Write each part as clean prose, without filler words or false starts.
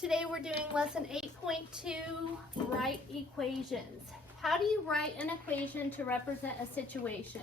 Today we're doing lesson 8.2, write equations. How do you write an equation to represent a situation?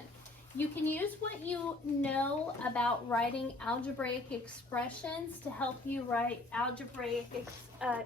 You can use what you know about writing algebraic expressions to help you write algebraic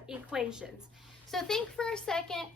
equations. So think for a second.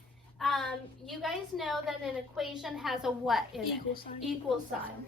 You guys know that an equation has a what in it? Equal sign. Equal sign.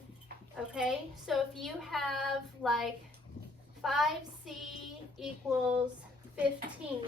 Okay, so if you have like 5c equals 15,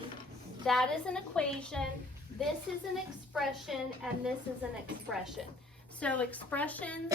that is an equation, this is an expression, and this is an expression. So expressions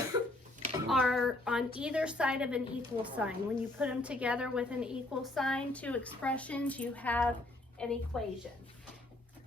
are on either side of an equal sign. When you put them together with an equal sign, two expressions, you have an equation.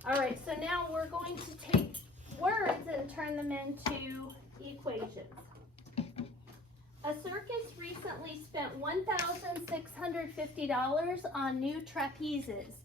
All right, so now we're going to take words and turn them into equations. A circus recently spent $1,650 on new trapezes.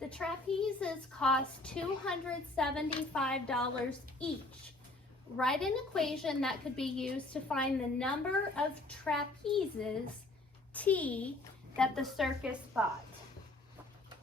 The trapezes cost $275 each. Write an equation that could be used to find the number of trapezes, T, that the circus bought.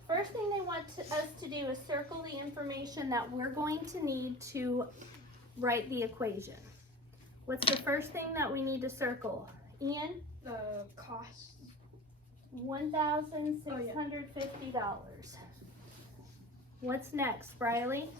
First thing they want us to do is circle the information that we're going to need to write the equation. What's the first thing that we need to circle? Ian? The cost. $1,650. What's next, Briley?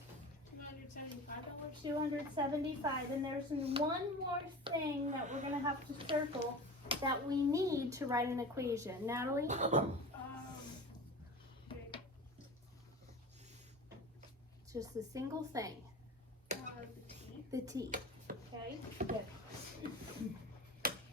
$275. $275. And there's one more thing that we're going to have to circle that we need to write an equation. Natalie? Just a single thing. The T. Okay, good.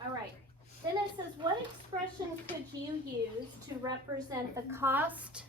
All right. Then it says, what expression could you use to represent the cost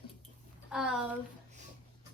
of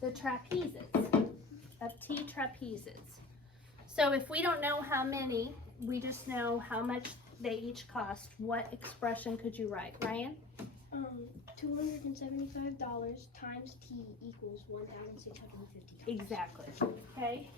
the trapezes, of T trapezes? So if we don't know how many, we just know how much they each cost. What expression could you write, Ryan? $275 times T equals $1,650. Exactly. Okay.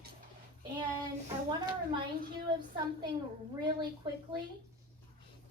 And I want to remind you of something really quickly.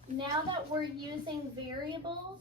Now that we're using variables,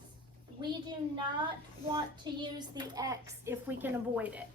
we do not want to use the X if we can avoid it.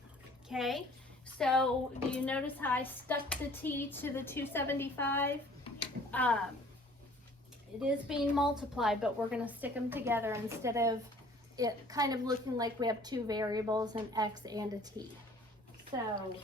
Okay? So do you notice how I stuck the T to the 275? It is being multiplied, but we're going to stick them together instead of it kind of looking like we have two variables, an X and a T. So,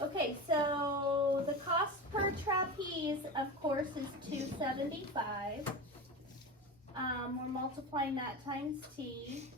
okay, so the cost per trapeze, of course, is $275. We're multiplying that times T,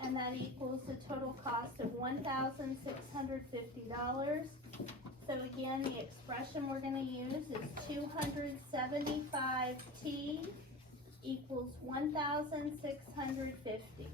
and that equals the total cost of $1,650. So again, the expression we're going to use is 275T equals 1,650.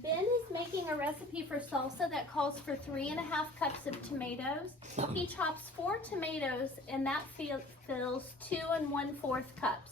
Ben is making a recipe for salsa that calls for 3½ cups of tomatoes. He chops 4 tomatoes and that fills 2 1/4 cups.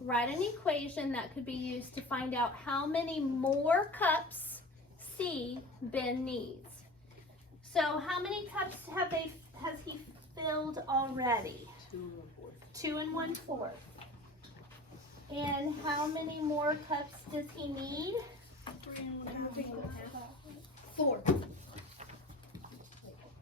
Write an equation that could be used to find out how many more cups C Ben needs. So how many cups has he filled already? 2 1/4. And how many more cups does he need? 3 1/2. 4.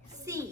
C,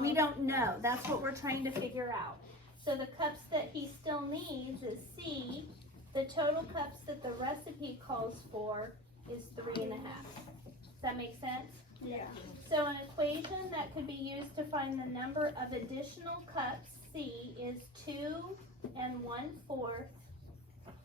we don't know. That's what we're trying to figure out. So the cups that he still needs is C. The total cups that the recipe calls for is 3½ Does that make sense? Yeah. So an equation that could be used to find the number of additional cups, C, is 2 1/4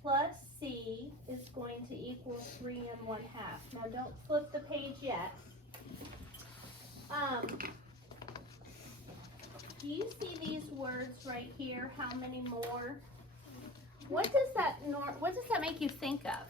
plus C is going to equal 3 1/2. Now don't flip the page yet. Do you see these words right here? How many more? What does that make you think of?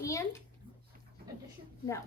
Ian? Addition? No.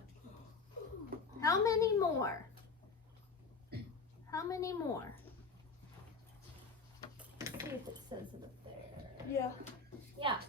How many more? How many more? Let's see if it says it up there. Yeah. Yeah.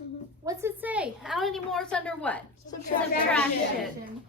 What's it say? How many more is under what? Subtraction.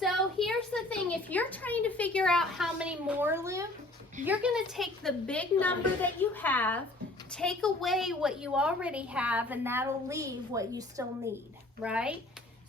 So here's the thing. If you're trying to figure out how many more, Luke, you're going to take the big number that you have, take away what you already have and that'll leave what you still need, right?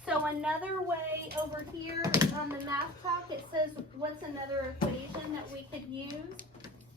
So another way over here on the math talk, it says, what's another equation that we could use?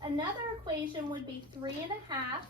Another equation would be 3.5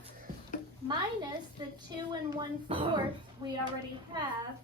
minus the 2 1/4 we already have,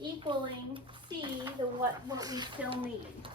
equaling C, the what we still need.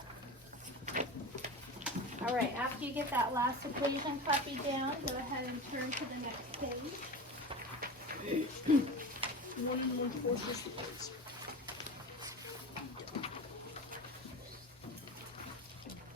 All right, after you get that last equation copied down, go ahead and turn to the next page. 1 1/4 is the words.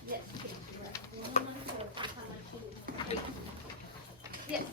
Yes, Casey, right. 1 1/4 is how much you need. Yes.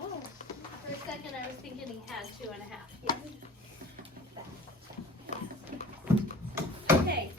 Oh, for a second I was thinking he had 2.5. Yes. Okay.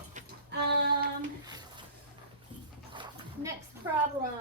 Next problem.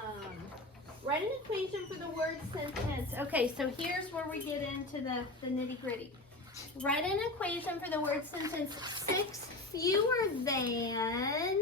Write an equation for the word sentence. Okay, so here's where we get into the nitty gritty. Write an equation for the word sentence 6 fewer than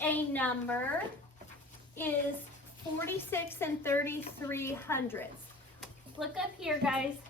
a number is 46 33/100. Look up here, guys.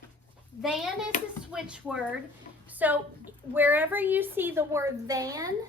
Than is a switch word. So wherever you see the word than,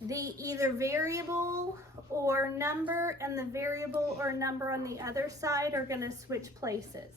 the either variable or number and the variable or number on the other side are going to switch places.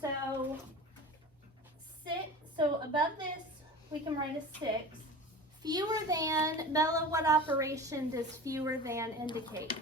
So above this, we can write a 6. Fewer than, Bella, what operation does fewer than indicate?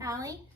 Allie?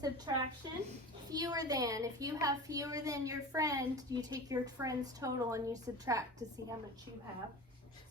Subtraction. Fewer than. If you have fewer than your friend, you take your friend's total and you subtract to see how much you have.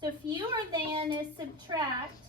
So fewer than is subtract.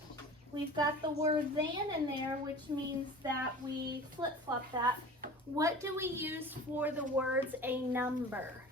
We've got the word than in there, which means that we flip-flop that. What do we use for the words a number?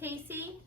Casey?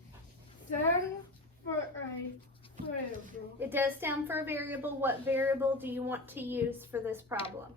Stand for a variable. It does stand for a variable. What variable do you want to use for this problem?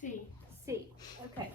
C. C. Okay.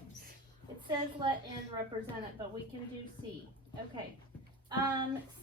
It says let n represent it, but we can do C. Okay.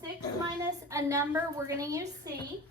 6 minus a number, we're going to use C.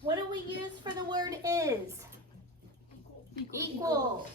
What do we use for the word is? Equals.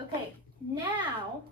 Okay, now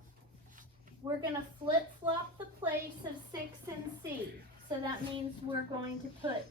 we're going to flip-flop the place of 6 and C. So that means we're going to put,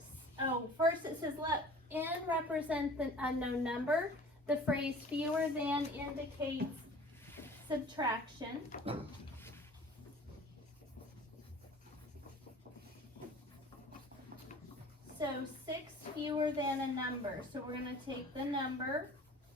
first it says let n represent the unknown number. The phrase fewer than indicates subtraction. So 6 fewer than a number. So we're going to take the number,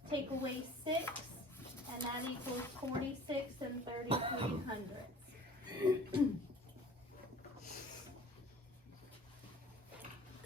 take away 6, and that equals 46 33/100.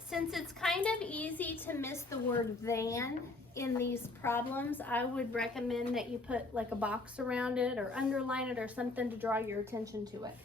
Since it's kind of easy to miss the word than in these problems, I would recommend that you put like a box around it or underline it or something to draw your attention to it.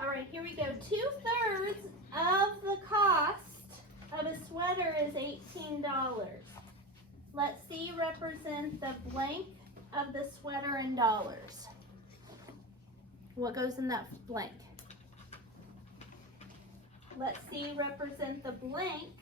All right, here we go. 2/3 of the cost of a sweater is $18. Let C represent the blank of the sweater in dollars. What goes in that blank? Let C represent the blank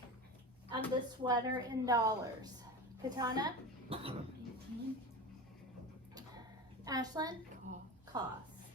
of the sweater in dollars. Katana? Ashlyn? Cost.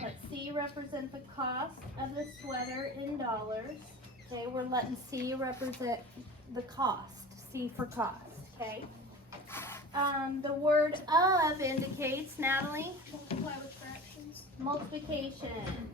Let C represent the cost of the sweater in dollars. Okay, we're letting C represent the cost. C for cost, okay? The word of indicates, Natalie? Multiply with fractions. Multiplication.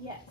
Yes.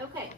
Okay,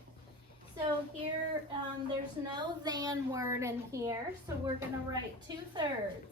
so here, there's no than word in here, so we're going to write 2/3.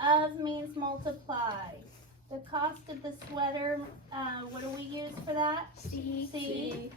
Of means multiply. The cost of the sweater, what do we use for that? C. C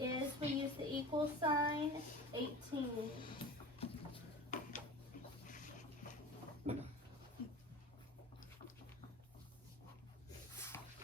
is, we use the equal sign, 18.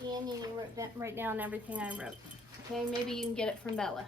And you write down everything I wrote. Okay, maybe you can get it from Bella.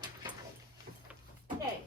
Okay.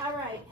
All All right.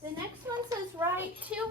The next one says write two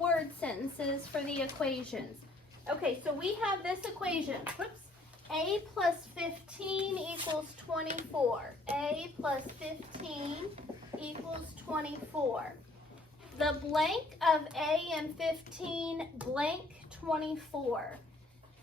word sentences for the equations. Okay, so we have this equation. Whoops. A plus 15 equals 24. A plus 15 equals 24. The blank of A and 15 blank 24.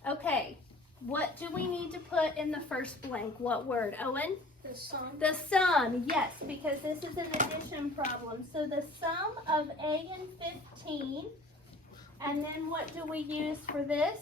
Okay, what do we need to put in the first blank? What word, Owen? The sum. The sum, yes, because this is an addition problem. So the sum of A and 15, and then what do we use for this?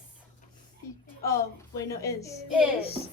Oh, wait, no, is. Is.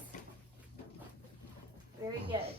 Very good.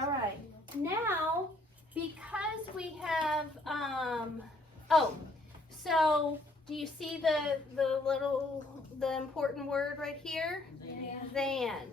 All right, now, because we have, so do you see the important word right here? Than.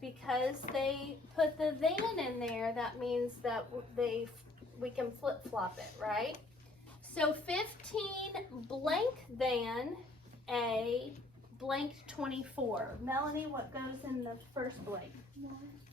Because they put the than in there, that means that we can flip-flop it, right? So 15 blank than A blank 24. Melanie, what goes in the first blank?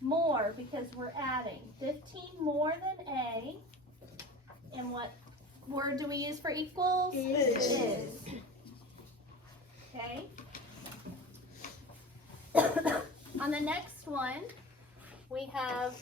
More, because we're adding. 15 more than A. And what word do we use for equals? Is. Okay. On the next one, we have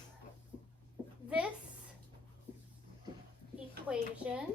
this equation.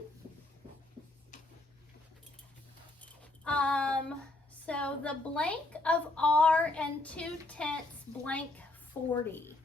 So the blank of R and 2/10 blank 40.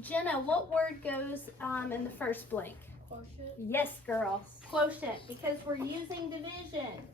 Jenna, what word goes in the first blank? Quotient. Yes, girl. Quotient, because we're using division.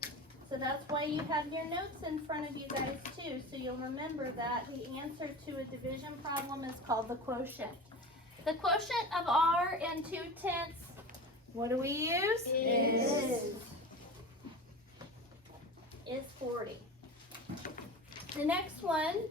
So that's why you have your notes in front of you guys too, so you'll remember that the answer to a division problem is called the quotient. The quotient of R and 2/10, what do we use? Is 40. The next one,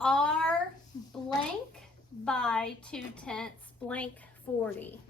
R blank by 2/10 blank 40.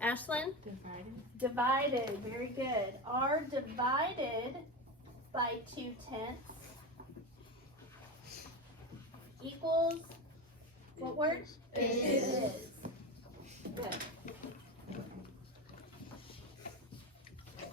Ashlyn? Divided, very good. R divided by 2/10 equals what word? Is. Good.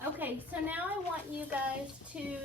Okay, so now I want you guys to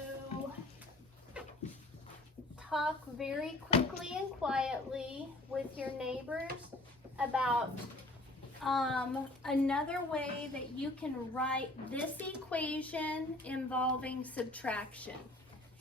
talk very quickly and quietly with your neighbors about another way that you can write this equation involving subtraction.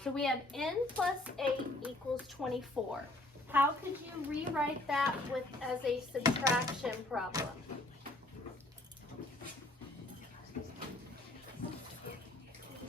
So we have n plus 8 equals 24. How could you rewrite that as a subtraction problem?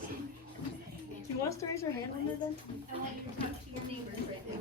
Do you want us to raise our hand on it then? I want you to talk to your neighbors right now.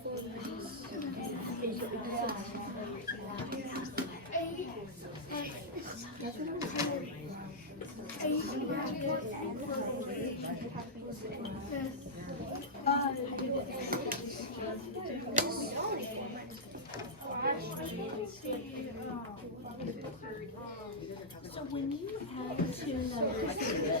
So when you add two numbers together,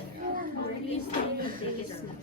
where do you see the biggest number?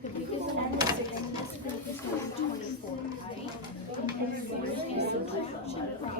The biggest number in this group is going to be 24, right? And where do you subtraction from?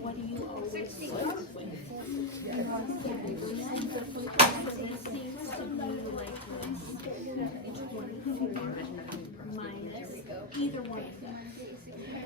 What do you always do? You want to get the frequency seems to be like this. 22 minus either one of them.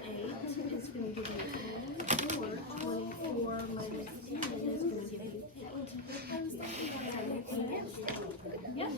8 is going to give you 10, or 24 minus 10 is going to give you 8. Yeah.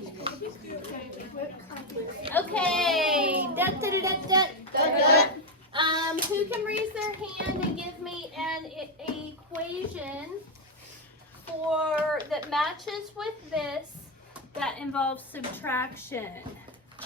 Okay. Who can raise their hand and give me an equation that matches with this that involves subtraction?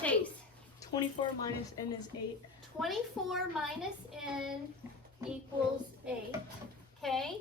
Chase. 24 minus n is 8. 24 minus n equals 8. Okay?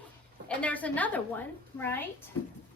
And there's another one, right?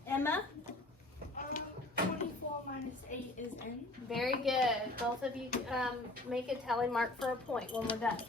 Emma? 24 minus 8 is n. Very good. Both of you make a tally mark for a point when we're done.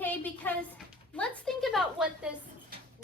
Okay, because let's think about what this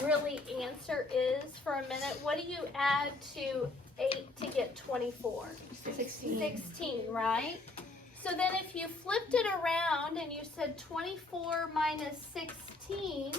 really answer is for a minute. What do you add to 8 to get 24? 16. 16, right? So then if you flipped it around and you said 24 minus 16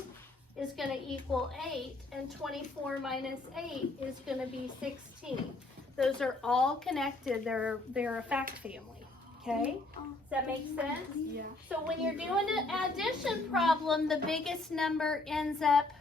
is going to equal 8, and 24 minus 8 is going to be 16. Those are all connected. They're a fact family. Okay? Does that make sense? Yeah. So when you're doing an addition problem, the biggest number ends up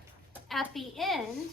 at the end.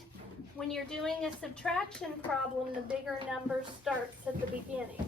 When you're doing a subtraction problem, the bigger number starts at the beginning.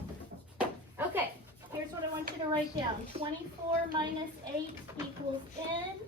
Okay, here's what I want you to write down. 24 minus 8 equals n,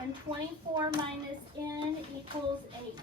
and 24 minus n equals 8.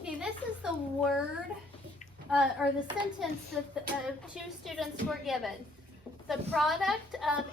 Okay, this is the word, or the sentence that the, 2 students were given. The product of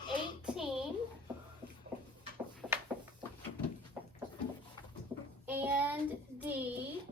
18 and D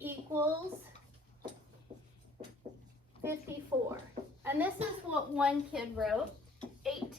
equals 54. And this is what one kid wrote. 18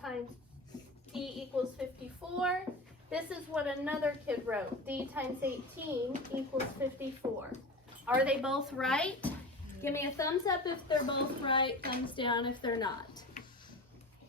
times D equals 54. This is what another kid wrote. D times 18 equals 54. Are they both right? Give me a thumbs up if they're both right, thumbs down if they're not.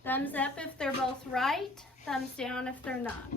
Thumbs up if they're both right, thumbs down if they're not.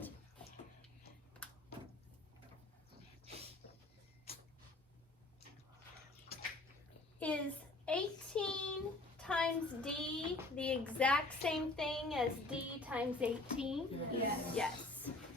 Is 18 times D the exact same thing as D times 18? Yes. Yes.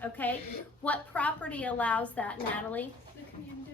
Okay. What property allows that, Natalie?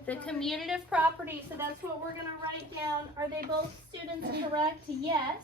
The commutative property. So that's what we're going to write down. Are they both students correct? Yes.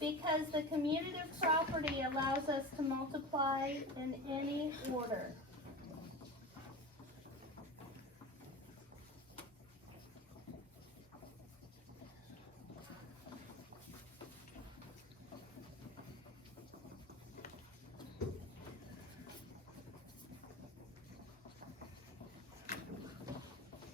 Because the commutative property allows us to multiply in any order.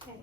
Okay.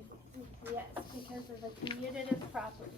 Yes, because of the commutative property.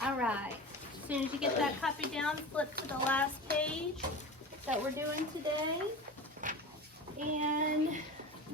All right. As soon as you get that copy down, flip to the last page that we're doing today. And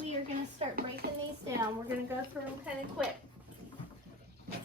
we are going to start breaking these down. We're going to go through them kind of quick. If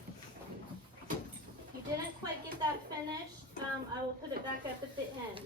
you didn't quite get that finished, I will put it back up at the end.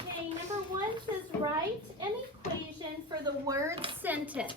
Okay, number 1 says write an equation for the word sentence.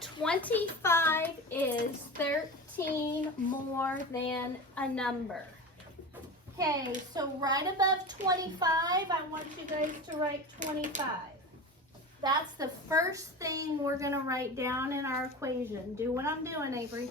25 is 13 more than a number. Okay, so right above 25, I want you guys to write 25. That's the first thing we're going to write down in our equation. Do what I'm doing, Avery.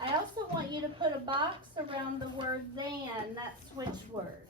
I also want you to put a box around the word than, that switch word.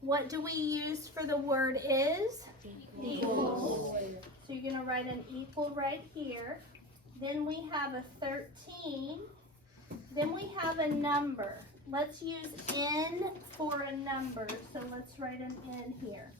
What do we use for the word is? Equals. So you're going to write an equal right here. Then we have a 13. Then we have a number. Let's use n for a number. So let's write an n here.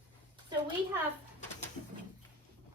So we have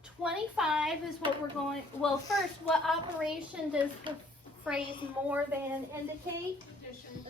25 is what we're going, well first, what operation does the phrase more than indicate?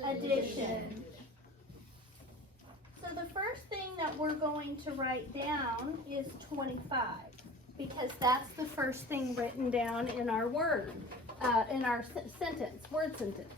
Addition. So the first thing that we're going to write down is 25, because that's the first thing written down in our word, in our sentence, word sentence.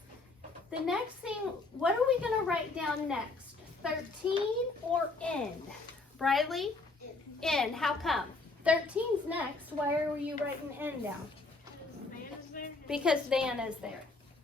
The next thing, what are we going to write down next? 13 or n? Briley? N. How come? 13's next. Why are you writing n down? Because than is there.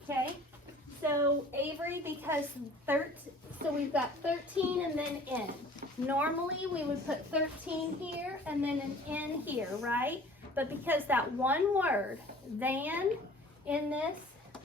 Okay? So Avery, because so we've got 13 and then n. Normally we would put 13 here and then an n here, right? But because that one word, than, in this,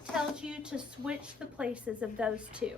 tells you to switch the places of those two.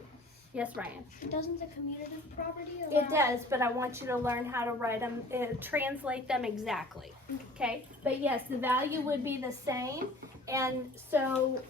Yes, Ryan? Doesn't the commutative property allow? It does, but I want you to learn how to write them, translate them exactly. Okay? But yes, the value would be the same. And so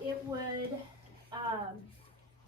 it would,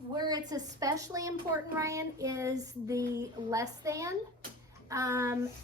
Where it's especially important, Ryan, is the less than.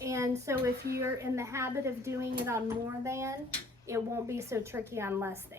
And so if you're in the habit of doing it on more than, it won't be so tricky on less than,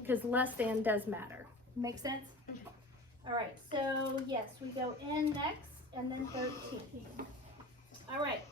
because less than does matter. Make sense? All right, so yes, we go in next, and then 13. All right,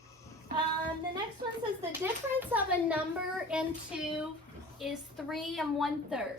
the next one says the difference of a number and 2 is 3 1/3.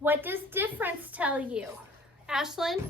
What does difference tell you? Ashlyn?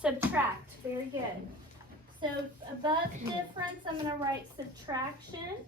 Subtract. Very good. So above difference, I'm going to write subtraction.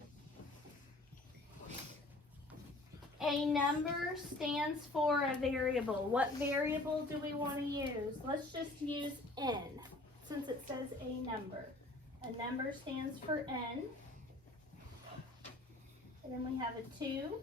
A number stands for a variable. What variable do we want to use? Let's just use n, since it says a number. A number stands for n. And then we have a 2.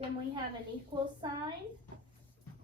Then we have an equal sign.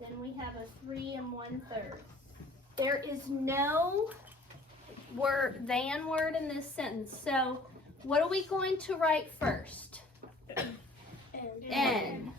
Then we have a 3 1/3. There is no than word in this sentence. So what are we going to write first? N.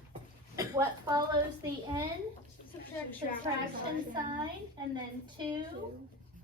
What follows the n? Subtraction sign, and then 2,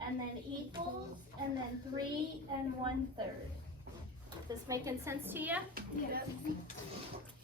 and then equals, and then 3 1/3. This making sense to you? Yeah.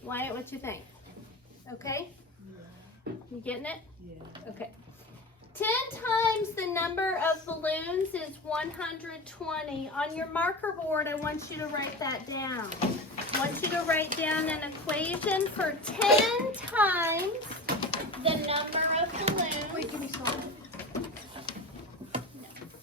Wyatt, what you think? Okay? You getting it? Yeah. Okay. 10 times the number of balloons is 120. On your marker board, I want you to write that down. I want you to write down an equation for 10 times the number of balloons. Wait, give me some.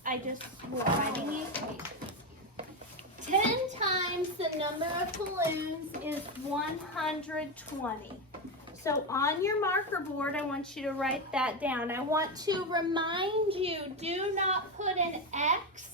I just was writing the equation. 10 times the number of balloons is 120. So on your marker board, I want you to write that down. I want to remind you, do not put an X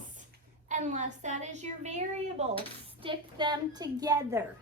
unless that is your variable. Stick them together.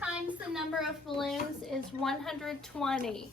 Times the number of balloons is 120.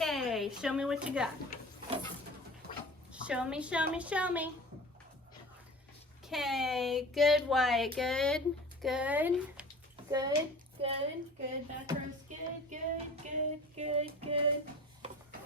Okay, show me what you got. Show me, show me, show me. Okay, good, Wyatt, good, good, good, good, good. Back row's good, good, good, good, good,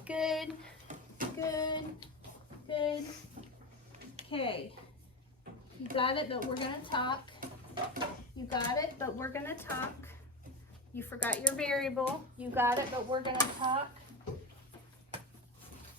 good, good, good. Okay, you got it, but we're gonna talk. You got it, but we're gonna talk. You forgot your variable. You got it, but we're gonna talk.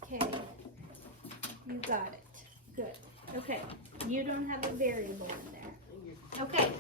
Okay. You got it. Good. Okay. You don't have a variable in there. Okay.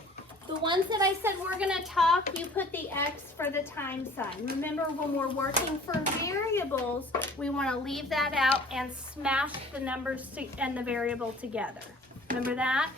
The ones that I said we're gonna talk, you put the X for the time sign. Remember, when we're working for variables, we wanna leave that out and smash the numbers and the variable together. Remember that?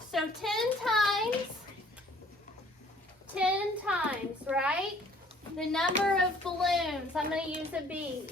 So 10 times, right? The number of balloons, I'm going to use a B,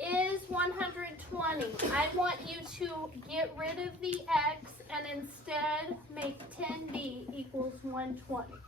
is 120. I want you to get rid of the X and instead make 10B equals 120. Does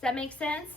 that make sense?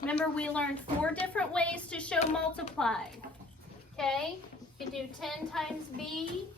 Remember, we learned 4 different ways to show multiply. Okay? You can do 10 times B,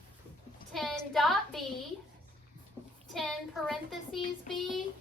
10 dot B, 10 parentheses B,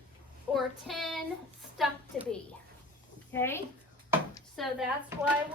or 10 stuck to B. Okay? So that's why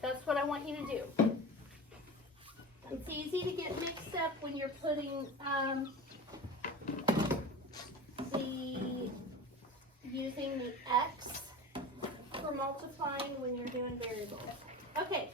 that's what I want you to do. It's easy to get mixed up when you're putting using the X for multiplying when you're doing variables. Okay.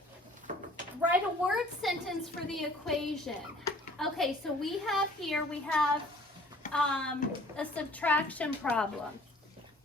Write a word sentence for the equation. Okay, so we have a subtraction problem.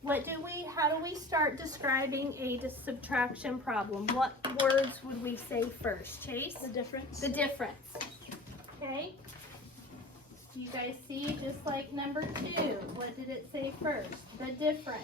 How do we start describing a subtraction problem? What words would we say first, Chase? The difference. The difference. Okay? Do you guys see, just like number 2, what did it say first? The difference.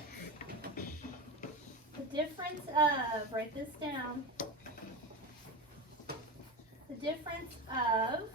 The difference of, write this down. The difference of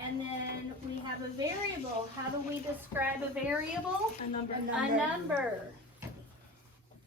And then we have a variable. How do we describe a variable? A number. A number.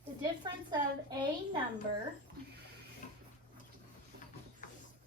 The difference of a number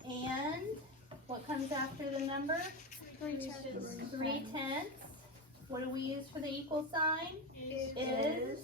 and what comes after the number? 3/10. 3/10. What do we use for the equal sign? Is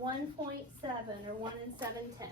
1.7 or 1 7/10.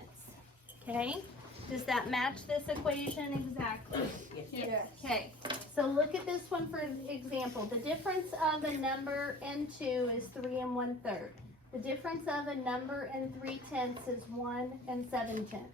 Okay? Does that match this equation exactly? Yes. Okay, so look at this one for example. The difference of a number and 2 is 3 1/3. The difference of a number and 3/10 is 1 7/10.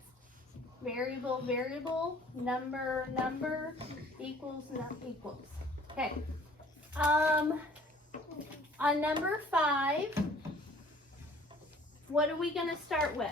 Variable, variable, number, number, equals, equals. Okay. On number 5, what are we going to start with?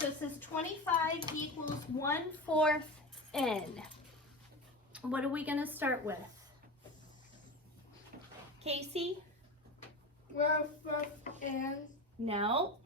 So it says 25 equals 1/4 n. What are we going to start with? Casey? And No.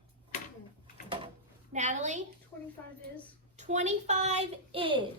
Natalie? 25 is 25 is.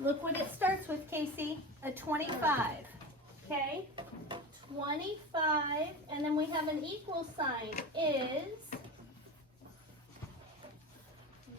Look what it starts with, Casey. A 25. Okay? 25, and then we have an equal sign, is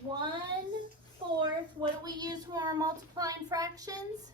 1/4. What do we use when we're multiplying fractions?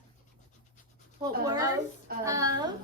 What word? Of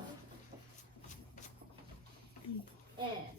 n.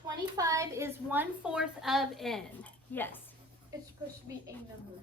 25 is 1/4 of n. Yes. it's supposed to be a number.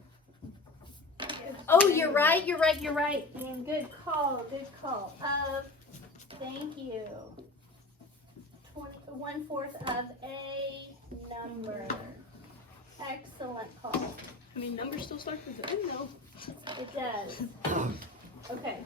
Oh, you're right. And good call. Thank you. 1/4 of a number. Excellent call. I mean, numbers still start with an N though. It does. Okay.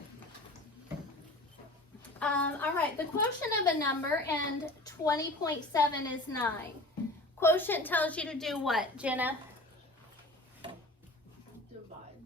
All right. The quotient of a number and 20.7 is 9. Quotient tells you to do what, Jenna?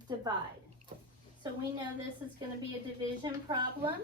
Divide. So we know this is going to be a division problem.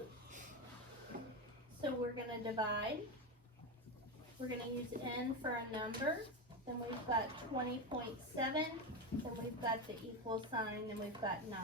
So we're going to divide. We're going to use n for a number. Then we've got 20.7. Then we've got the equal sign. Then we've got 9.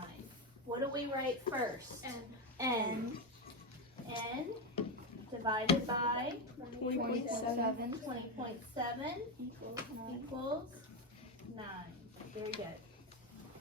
What do we write first? N. N divided by 20.7 20.7 equals 9. Very good.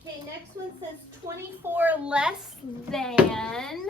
Okay, next one says 24 less than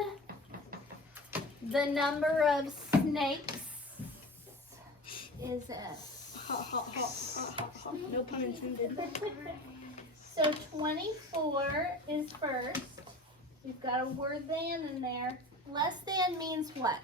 the number of snakes is S. No pun intended. So 24 is first. We've got a word than in there. Less than means what?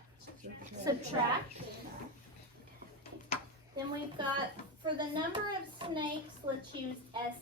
Subtract. Then we've got, for the number of snakes, let's use S.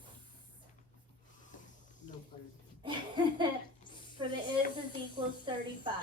For the is equals 35.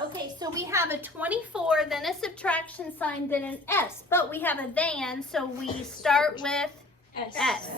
Okay, so we have a 24, then a subtraction sign, then an S. But we have a than, so we start with S.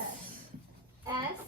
S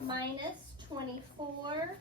minus 24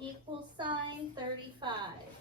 equals sign 35.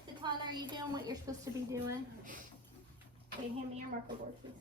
Katana, are you doing what you're supposed to be doing? Okay, hand me your marker board, please.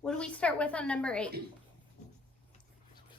What do we start with on number 8?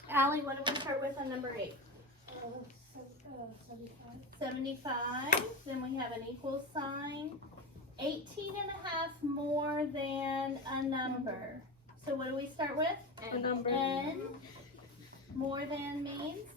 Allie, what do we start with on number 8? 75. Then we have an equal sign. 18 and a half more than a number. So what do we start with? A number. N. More than means?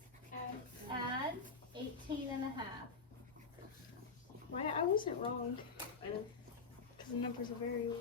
Add 18 and a half. Why, I wasn't wrong. Because the number's a variable.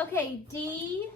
Okay, D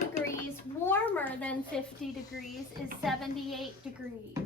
degrees warmer than 50 degrees is 78 degrees.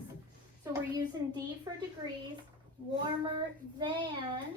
So we're using D for degrees. Warmer than.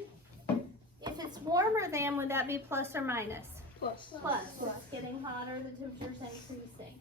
If it's warmer than, would that be plus or minus? Plus. Plus. It's getting hotter, the temperature's increasing.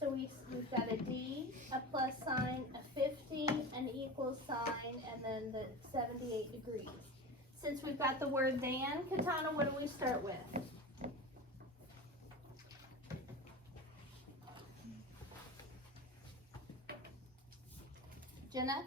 So we've got a D, a plus sign, a 50, an equal sign, and then the 78 degrees. Since we've got the word than, Katana, what do we start with? Jenna?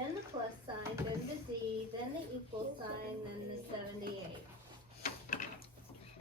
then the plus sign, then the Z, then the equal sign, then the 78.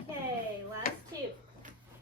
Okay, last two.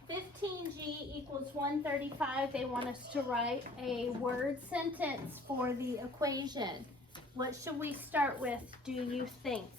15G equals 135. They want us to write a word sentence for the equation. What should we start with, do you think?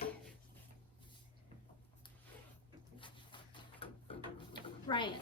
Ryan.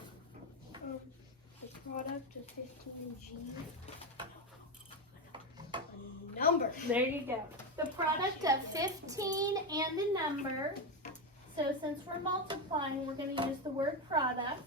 The product of 15G. A number. There you go. The product of 15 and a number. So since we're multiplying, we're going to use the word product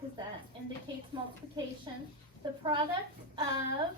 because that indicates multiplication. The product of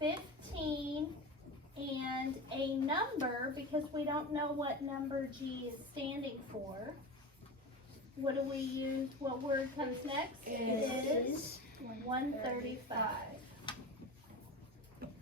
15 and a number, because we don't know what number G is standing for. What do we use? What word comes next? It is 135.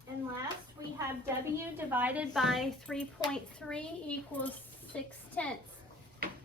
And last, we have W divided by 3.3 equals 6/10.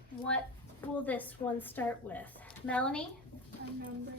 What will this one start with? Melanie? A number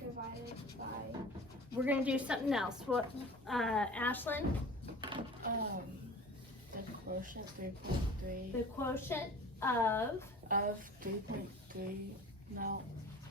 divided by. We're going to do something else. What, Ashlyn? The quotient 3.3 The quotient of, 3.3. No,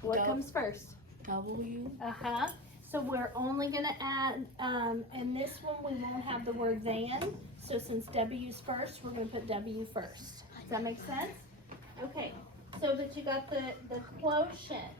what comes first? W. Uh-huh. So we're only going to add, and this one we won't have the word than. So since W's first, we're going to put W first. Does that make sense? Okay. So that you got the quotient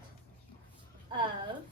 of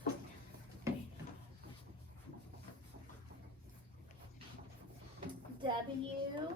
W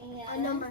and A number.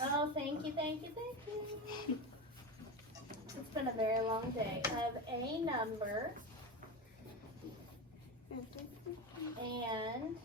Oh, thank you. It's been a very long day. Of a number and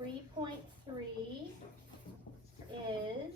3.3 is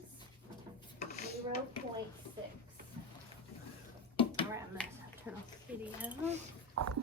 0.6. All right, I'm gonna turn off the video.